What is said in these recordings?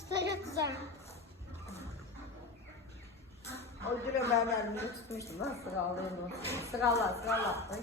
tutacak güzel. O gün ben elimde tutmuştum lan sıralayayım. Sırala. Ay.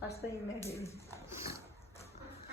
Taşta yemeği vereyim.